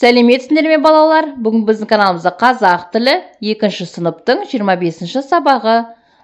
Сәлеметсіңдер ме балалар? Бүгін біздің каналымызда қазақ тілі 2-ші сыныптың 25-ші сабағы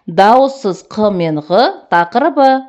дауыссыз қ мен ғ тақырыбы.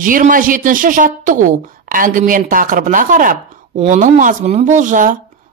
27-ші жаттығу. Әңгіменің тақырыбына қарап, оның мазмұнын болжа.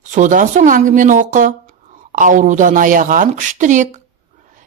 Содан соң әңгімені оқы. Аурудан аяған күштірек.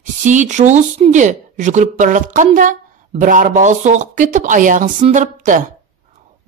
Сейіт жол үстінде жүгіріп бара жатқанда, бір арбалы соғып кетіп, аяғын сындырыпты.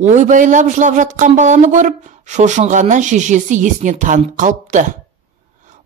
Ойбайлап жылап жатқан баланы көріп, шошынғаннан шешесі есінен танып қалыпты.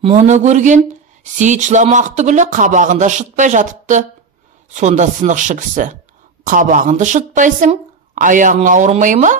Мұны көрген Сейіт жыламақ түгілі қабағында шытпай жатыпты. Сонда сынықшы кісі: «Қабағыңды шытпайсың, аяғың ауырмай ма?»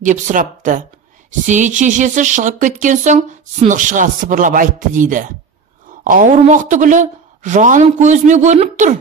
деп сұрапты. Сейіт шешесі шығып кеткен соң сынықшыға сыбырлап айтты дейді: «Ауырмақ түгілі жаным көзіме көрініп тұр.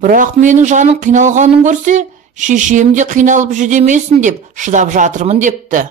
Бірақ менің жаным қиналғанын көрсе, шешем де қиналып жүдемесін деп шыдап жатырмын» депті.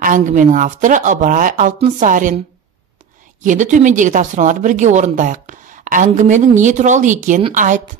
Әңгіменің авторы Ыбырай Алтынсарин. Енді төмендегі тапсырмаларды бірге орындайық. Әңгіменің не туралы екенін айт.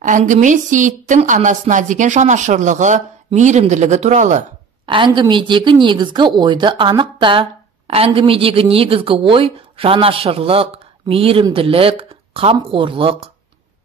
Әңгіме Сейіттің анасына деген жанашырлығы, мейірімділігі туралы. Әңгімедегі негізгі ойды анықта. Әңгімедегі негізгі ой жанашырлық, мейірімділік, қамқорлық.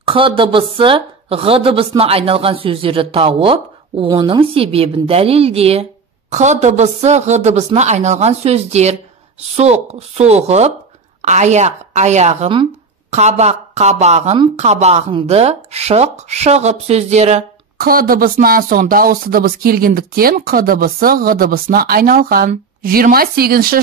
Қ дыбысы ғ дыбысына айналған сөздерді тауып, оның себебін дәлелде. Қ дыбысы ғ дыбысына айналған сөздер: соқ соғып, аяқ аяғын, қабақ қабағын, қабағыңды, шық шығып сөздері. Қ дыбысынан соң дауысты дыбыс келгендіктен Қ дыбысы ғ дыбысына айналған. 28-ші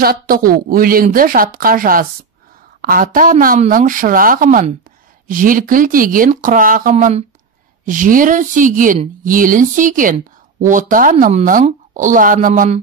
жаттығу. Өлеңді жатқа жаз. Ата-анамның шырағымын, желкілдеген құрағымын. Жерін сүйген, елін сүйген, отанымның ұланымын.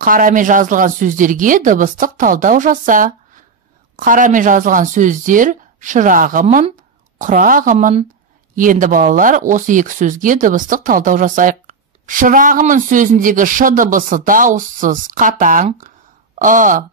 Қарамен жазылған сөздерге дыбыстық талдау жаса. Қарамен жазылған сөздер: шырағымын, құрағымын. Енді балалар, осы екі сөзге дыбыстық талдау жасайық. Шырағымын сөзіндегі ш дыбысы дауыссыз, қатаң,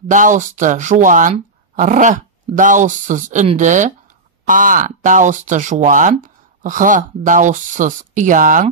дауысты, жуан, р дауыссыз, үнді, а дауысты, жуан, ғ дауыссыз, ұяң,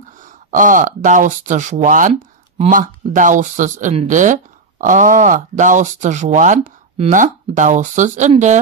дауысты, жуан, м дауыссыз, үнді, дауысты, жуан, н дауыссыз, үнді.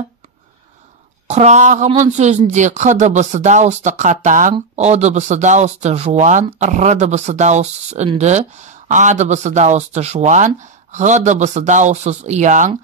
Құрағымын сөзінде қ дыбысы дауысты, қатаң, о дыбысы дауысты, жуан, р дыбысы дауыссыз, үнді, а дыбысы дауысты, жуан, ғ дыбысы дауыссыз, ұяң,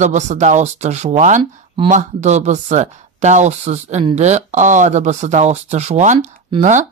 дыбысы дауысты, жуан, м дыбысы дауыссыз, үнді, дыбысы дауысты, жуан, н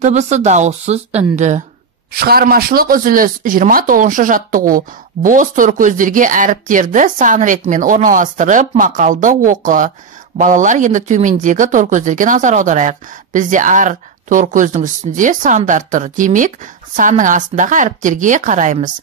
дыбысы дауыссыз, үнді. Шығармашылық үзіліс. 29-шы жаттығу. Бос торкөздерге әріптерді сан ретімен орналастырып, мақалды оқы. Балалар, енді төмендегі торкөздерге назар аударайық. Бізде әр торкөздің үстінде сандар тұр. Демек, санның астындағы әріптерге қараймыз.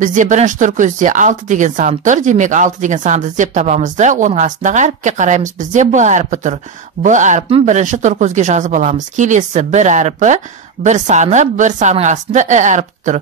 Бізде бірінші торкөзде 6 деген сан тұр. Демек, 6 деген санды іздеп табамызды. Оның астындағы әріпке қараймыз. Бізде Б әріпі тұр. Б әріпін бірінші торкөзге жазып аламыз. Келесі бір әріпі, бір саны, бір санның астында әріпі тұр.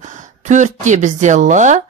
4-те бізде Л,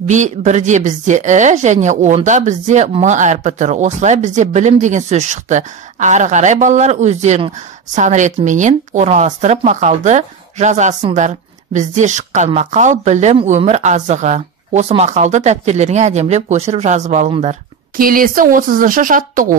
1-де бізде және 10-да бізде М әріпі тұр. Осылай бізде білім деген сөз шықты. Ары қарай балалар өздерің сан ретіменен орналастырып мақалды жазасыңдар. Бізде шыққан мақал білім өмір азығы. Осы мақалды дәптерлеріңе әдемілеп көшіріп жазып алыңдар. Келесі 30-шы жаттығу.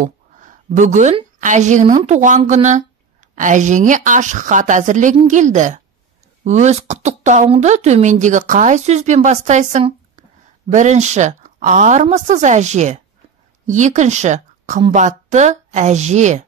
Бүгін әжеңнің туған күні. Әжеңе ашық хат әзірлегің келді. Өз құттықтауыңды төмендегі қай сөзбен бастайсың? Бірінші: армысыз әже. Екінші: қымбатты әже.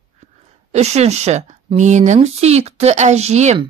Үшінші: менің сүйікті әжем.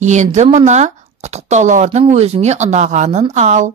Енді мына құттықтаулардың өзіңе ұнағанын ал.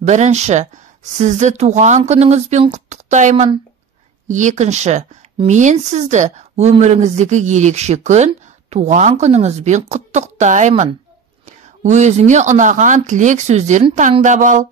Бірінші: сізді туған күніңізбен құттықтаймын. Екінші: мен сізді өміріңіздегі ерекше күн, туған күніңізбен құттықтаймын. Өзіңе ұнаған тілек сөздерін таңдап ал.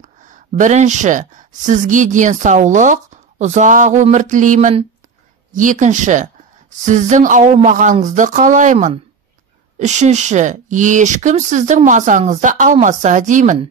Бірінші: сізге денсаулық, ұзақ өмір тілеймін. Екінші: сіздің ауырмағаныңызды қалаймын. Үшінші: ешкім сіздің мазаңызды алмаса деймін.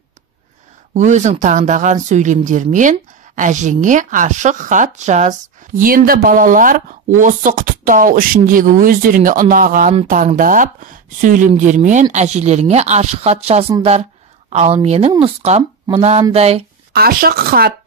Өзің таңдаған сөйлемдермен әжеңе ашық хат жаз. Енді балалар, осы құттықтау ішіндегі өздеріңе ұнағанын таңдап, сөйлемдермен әжелеріңе ашық хат жазыңдар. Ал менің нұсқам мынандай. Ашық хат.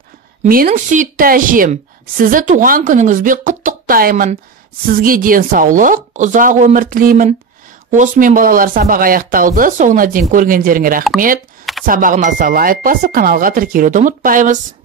Менің сүйікті әжем, сізді туған күніңізбен құттықтаймын. Сізге денсаулық, ұзақ өмір тілеймін. Осымен балалар, сабақ аяқталды. Соңына дейін көргендеріңе рахмет. Сабағына лайк басып, каналға тіркелуді ұмытпаймыз.